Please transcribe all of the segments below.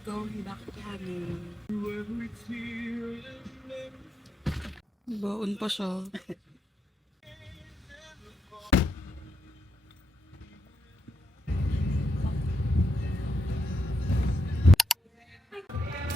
Going back to Hanoi. Baon pa siya.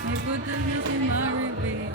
May budol na si Maribel.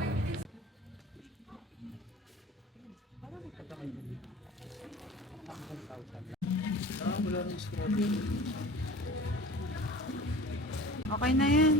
Okay na yan.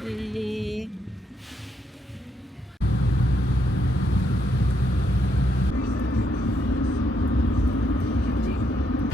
Yay!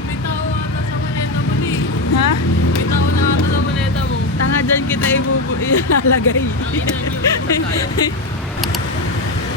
May tao ata sa maleta mo di. Ha? May tao na ata sa maleta mo. Tanga dyan kita ilalagay. Ang ina nyo.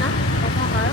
Na? Pasakal?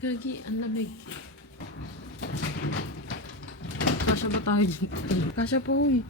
Gagi, ang lamig. Kasya ba tayo dito? Kasya po eh.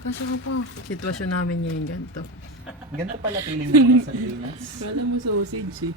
Kasya ka pa. Sitwasyon namin ngayon ganito. Ganito pala feeling ng mga sardinas. Kala mo sausage eh.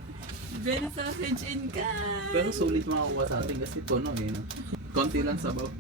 Very sausage in ka. Pero sulit makakuha sa atin kasi tono eh. No? Konti lang sabaw.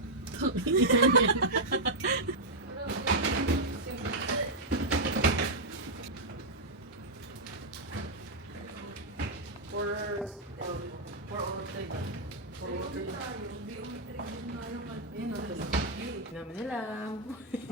Namin nila.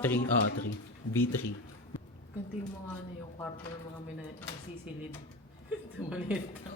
3. B3. Ganti yung mga ano yung kwarto ng mga nasisilid. Tumalita.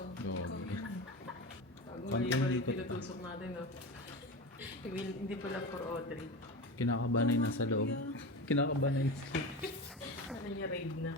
Mali pa rin pinutusok natin, no? Hindi pala 403. Kinakabanay na sa loob. Kinakabanay na sa loob. Ano niya, raid na.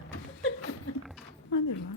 Ano ba?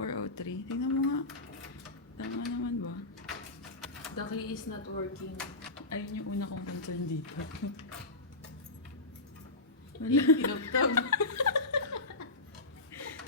403. Tingnan mo nga. Tama naman ba? The key is not working. Ayun yung una kong concern dito. Pinagtab.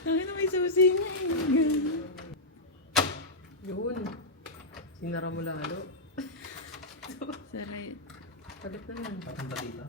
Tangin na may susi na eh. Yun. Sinara mo lalo. Sa right. Palit naman. Papunta dito.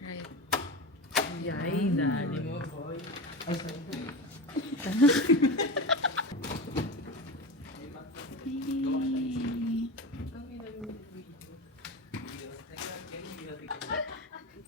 Right. Yay, dali mo, boy.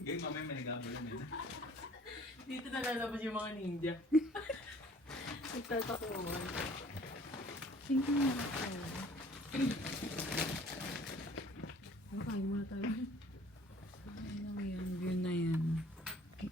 Game mamaya may nagabal yun. Dito nalalabas yung mga ninja. Nagtatakuan. Tingnan mo ako. Makain muna tayo. Ano mo yan? View na yan. Okay.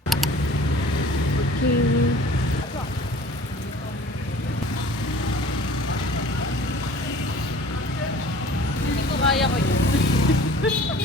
Hindi ko kaya ko yun.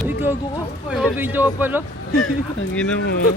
Ay, gago ko. Naka-video ka pala. Ang ina mo.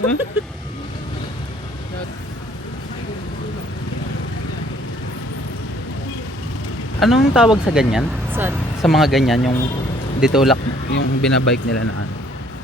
Anong tawag sa ganyan? Sad. Sa mga ganyan, yung ditulak, yung binabike nila na ano?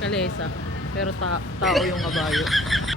Kalesa. Pero tao yung kabayo.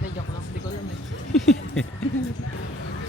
Kaya joke lang. Hindi ko alam eh.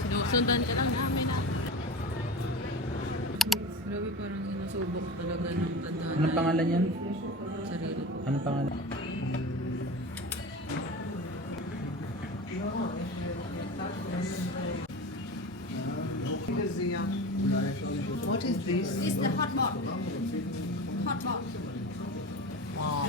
Sinusundan ka lang namin ah. Grabe, parang sinasubok talaga ng tandaan. Anong pangalan yan? Sarili ko. Anong pangalan? What is this? This is the hotpot. Hotpot. Wow.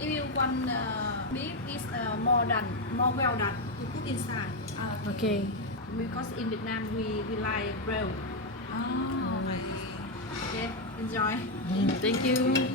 If you want beef is more well done to put inside. Okay. Because in Vietnam we like grill. Ah, okay. Okay, enjoy. Thank you.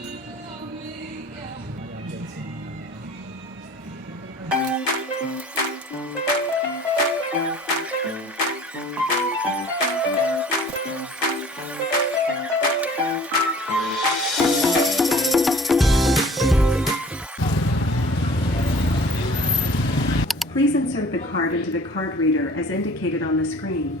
insert the card into the card reader as indicated on the screen.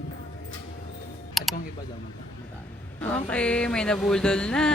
Itong iba daw magkano. Okay, may nabudol na.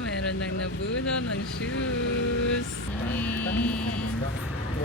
Meron nang nabudol ng shoes.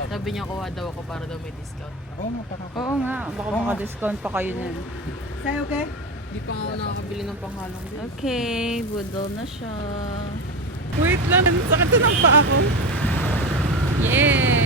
Sabi niya kuha daw ako para daw may discount. Oo nga, parang Oo nga, baka maka-discount pa kayo niyan. Sa'yo, okay? Hindi pa nga ako nakakabili ng panghalang din. Okay, budol na siya. Wait lang, sakit na ng paa ko. Yay!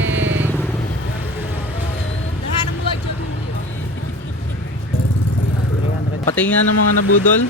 patingin nga ng mga nabudol.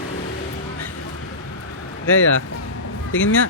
Kaya, tingin nga.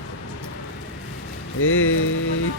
Hey.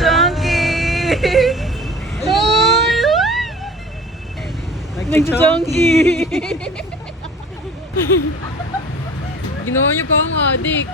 Chunky! Hoy! Nag-chunky! Ginawa niyo pa akong addict.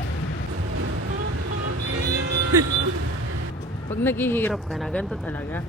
Pag naghihirap ka na, ganito talaga.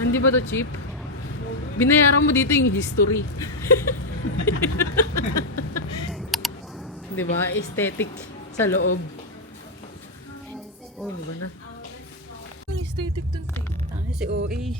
Hindi ba to cheap? Binayaran mo dito yung history. Diba? Aesthetic sa loob. Oh, diba na? Ang aesthetic dun, te. Ano si OA?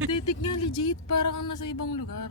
Aesthetic nga, legit. Parang kang nasa ibang lugar.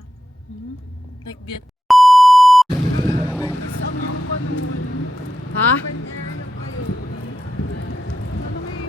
Like Vietnamese. Ha?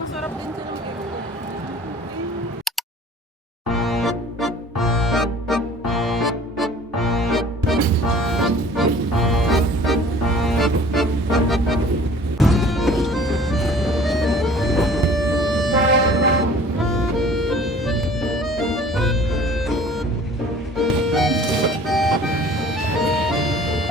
Masarap din sa ng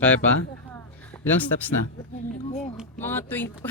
Kaya pa? Ilang steps na? Mga 20 pa.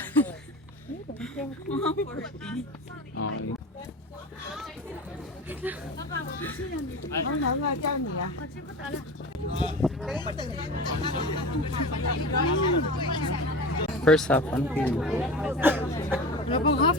Okay. First half, ano kilo? Wala pang half.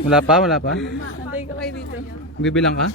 Wala pa, wala pa? Antay ko kayo dito. Bibilang ka?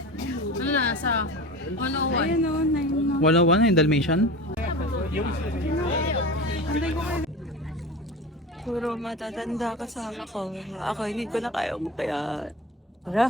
Ano na, sa 101? Ayun o, 9 101 yung Dalmatian? Puro matatanda kasama ko. Ako hindi ko na kaya kaya. Tara.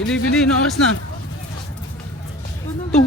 Bili, no oras na. Ito.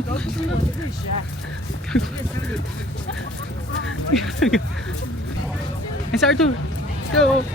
It's Arthur. Go.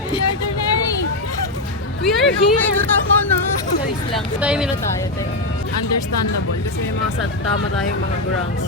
We are here! Tama na! Choice lang. Tayo nila tayo, tayo. Understandable kasi may mga tama tayong mga grounds.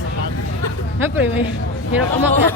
Siyempre, may hirap umakyat.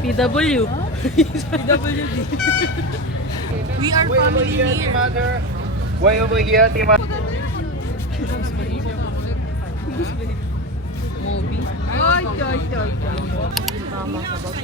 PW. PWD. We are family here. Way over here, team. Movie. Ay, choy. Tama sa bag.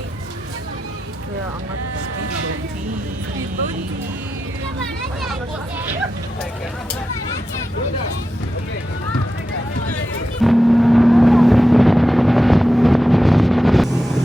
Kaya angat. Speedboat tea.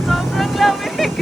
Sobrang lamig!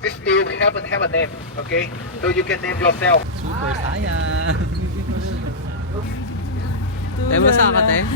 This dude have a name, okay? So you can name yourself. Super sayang. Tayo ba sa akate?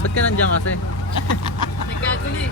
Ba't ka nandiyan kasi? Nagkaguli.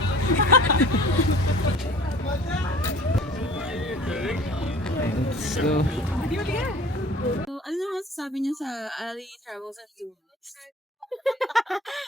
Let's go. So, ano naman sasabi niyo sa Ali Travels and Tours?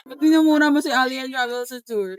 Ba't minamura mo si Alien Travel sa tour?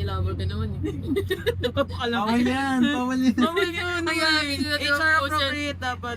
Ilabal ka naman eh. Bawal yan. Bawal yan. Bawal yun. HR appropriate dapat.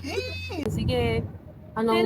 Sige.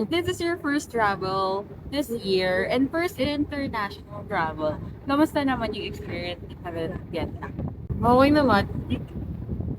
This is your first travel this year and first international travel. Kamusta naman yung experience sa Vietnam? Okay naman.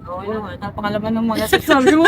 Okay naman. Napakalaman ng mga sasabi mo.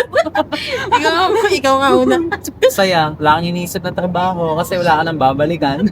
ikaw nga una. Saya. Wala kang iniisip na trabaho kasi wala ka nang babalikan.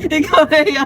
Ikaw kaya.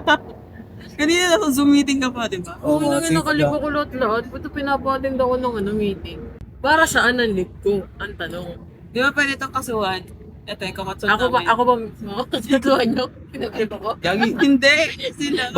Kanina nasa Zoom meeting ka pa, di ba? Oo, nakalimukulot lahat. Buto pinapatin ako ng meeting. Para saan ang leave ko? Ang tanong. Di ba pwede itong kasuhan? Ito yung kamatsun namin. Ako ba mismo? Natuhan nyo? Pinag-iba ko? Yagi. Hindi. Sila.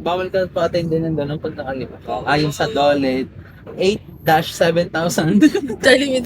Bawal ka pa-attend din ng ganun pag nakalimutan. Ayon sa DOLE, 8-7,000. Charlie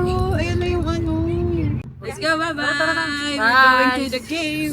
Oh, ayun na yung ano. Let's go, bye-bye. Bye. We're going to the cave.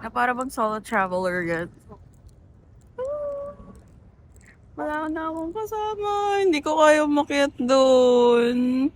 Na para bang solo traveler yan. Wala na akong kasama. Hindi ko kaya umakyat doon.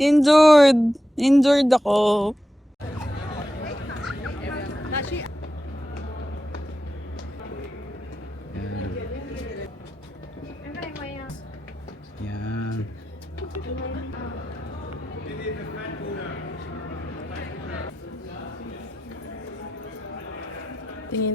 Injured. Injured ako. Yan.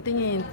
Tingin.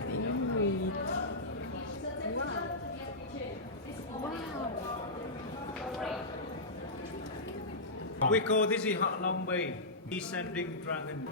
We call this is Long Bay, descending dragon.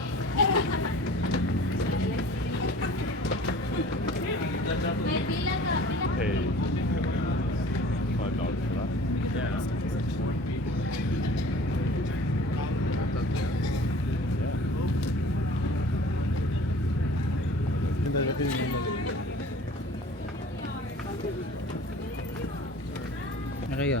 Okay,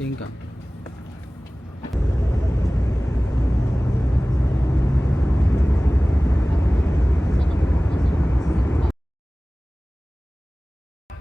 tingin ka.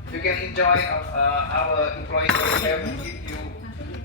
You can enjoy our employees have give you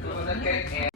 coconut cake and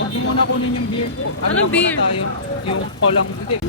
Huwag mo muna kunin yung beer ko. Anong beer? Tayo, yung kolang hindi.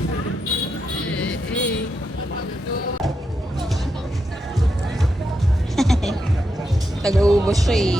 Taga-ubos siya eh.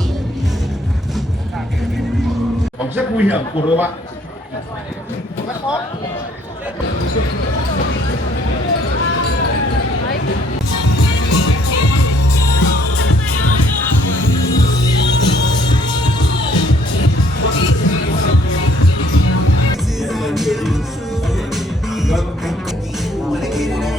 Rất nguy hiểm của đội bạn.